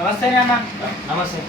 నమస్తే అన్న. నమస్తే.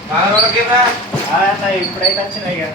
అన్న ఇప్పుడైతే వచ్చినాయి ఇక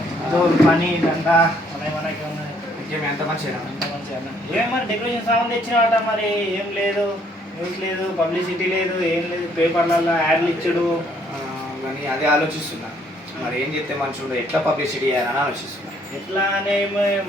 పని ఇదంతా మనకి ఉన్నాయి. ఎంత మంచిగా అంత మంచిగా అన్న. ఏం మరి డెకరేషన్ సామాన్ తెచ్చినావట, మరి ఏం లేదు, న్యూస్ లేదు, పబ్లిసిటీ లేదు, ఏం లేదు, పేపర్లలో యాడ్లు ఇచ్చాడు. కానీ అదే ఆలోచిస్తున్నా, మరి ఏం చెప్తే మంచిగా ఎట్లా పబ్లిసిటీ చేయాలని ఆలోచిస్తున్నా. ఎట్లా అనే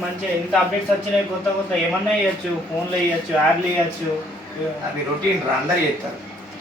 మంచిగా ఇంత అప్డేట్స్ వచ్చినాయి, కొత్త కొత్త ఏమన్నా వేయచ్చు, ఫోన్లో వేయచ్చు, యాడ్లు వేయచ్చు. అది రొటీన్ అందరు చేస్తారు.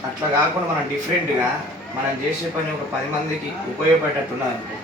అట్లా కాకుండా మనం డిఫరెంట్గా మనం చేసే పని ఒక 10 మందికి ఉపయోగపడేటట్టున్నది అనుకో,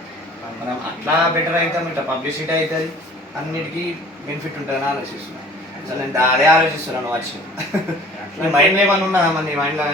మనం అట్లా బెటర్ అవుతాం, ఇట్లా పబ్లిసిటీ అవుతుంది, అన్నిటికీ బెనిఫిట్ ఉంటుందని ఆలోచిస్తున్నాను. అసలు నేను అదే ఆలోచిస్తున్నాను. వచ్చి నీ మైండ్లో ఏమన్నా ఉన్నదా? మన నీ మైండ్లో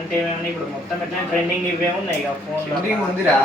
అంటే ఏమైనా ఇప్పుడు మొత్తం ఎట్లా ట్రెండింగ్ ఇవే ఉన్నాయి ఇక ఫోన్ ట్రెండింగ్ ఉందిరా,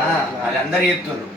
అది అందరు చెప్తున్నారు.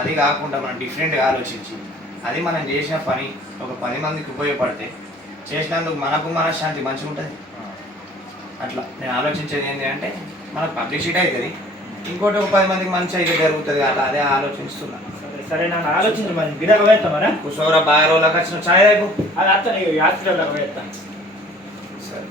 అది కాకుండా మనం డిఫరెంట్గా ఆలోచించి అది మనం చేసిన పని ఒక 10 మందికి ఉపయోగపడితే చేసినందుకు మనకు మనశ్శాంతి మంచిగా ఉంటుంది. అట్లా నేను ఆలోచించేది ఏంటి అంటే మనకు పబ్లిసిటీ అవుతుంది, ఇంకోటి ఒక 10 మందికి మంచి అయితే జరుగుతుంది. అలా అదే ఆలోచిస్తున్నాను. సరే నన్ను ఆలోచించి మరి గిడక వేస్తాం మరా కుసోరా బాగా రోజులకు వచ్చిన ఛాయ్ రేపు అది అర్థం యాత్రలకు వేస్తాను. సరే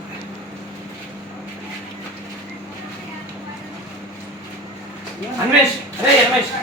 అన్వేష్, అరే రమేష్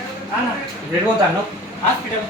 రేపు పోతాను హాస్పిటల్.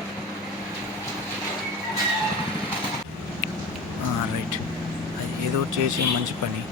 రైట్, ఏదో చేసే మంచి పని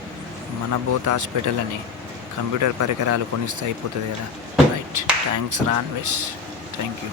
మన బోత్ హాస్పిటల్ అని కంప్యూటర్ పరికరాలు కొనిస్తే అయిపోతుంది కదా. Right, thanks Ranvesh, thank you.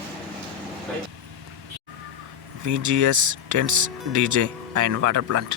VGS tents, DJ and water plant,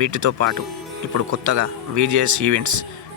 వీటితో పాటు ఇప్పుడు కొత్తగా విజిఎస్ ఈవెంట్స్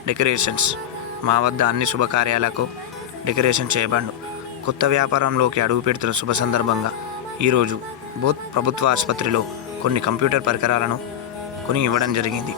డెకరేషన్స్ మా వద్ద అన్ని శుభకార్యాలకు డెకరేషన్ చేయబడు. కొత్త వ్యాపారంలోకి అడుగు పెడుతున్న శుభ సందర్భంగా ఈరోజు బోత్ ప్రభుత్వ ఆసుపత్రిలో కొన్ని కంప్యూటర్ పరికరాలను కొని ఇవ్వడం జరిగింది.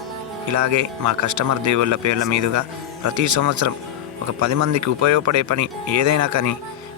ఇలాగే మా కస్టమర్ దేవుళ్ళ పేర్ల మీదుగా ప్రతి సంవత్సరం ఒక 10 మందికి ఉపయోగపడే పని ఏదైనా కానీ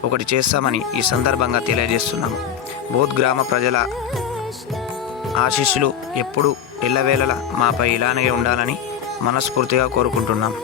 ఒకటి చేస్తామని ఈ సందర్భంగా తెలియజేస్తున్నాము. బోత్ గ్రామ ప్రజల ఆశీస్సులు ఎప్పుడూ ఎల్లవేళలా మాపై ఇలానే ఉండాలని మనస్ఫూర్తిగా కోరుకుంటున్నాం.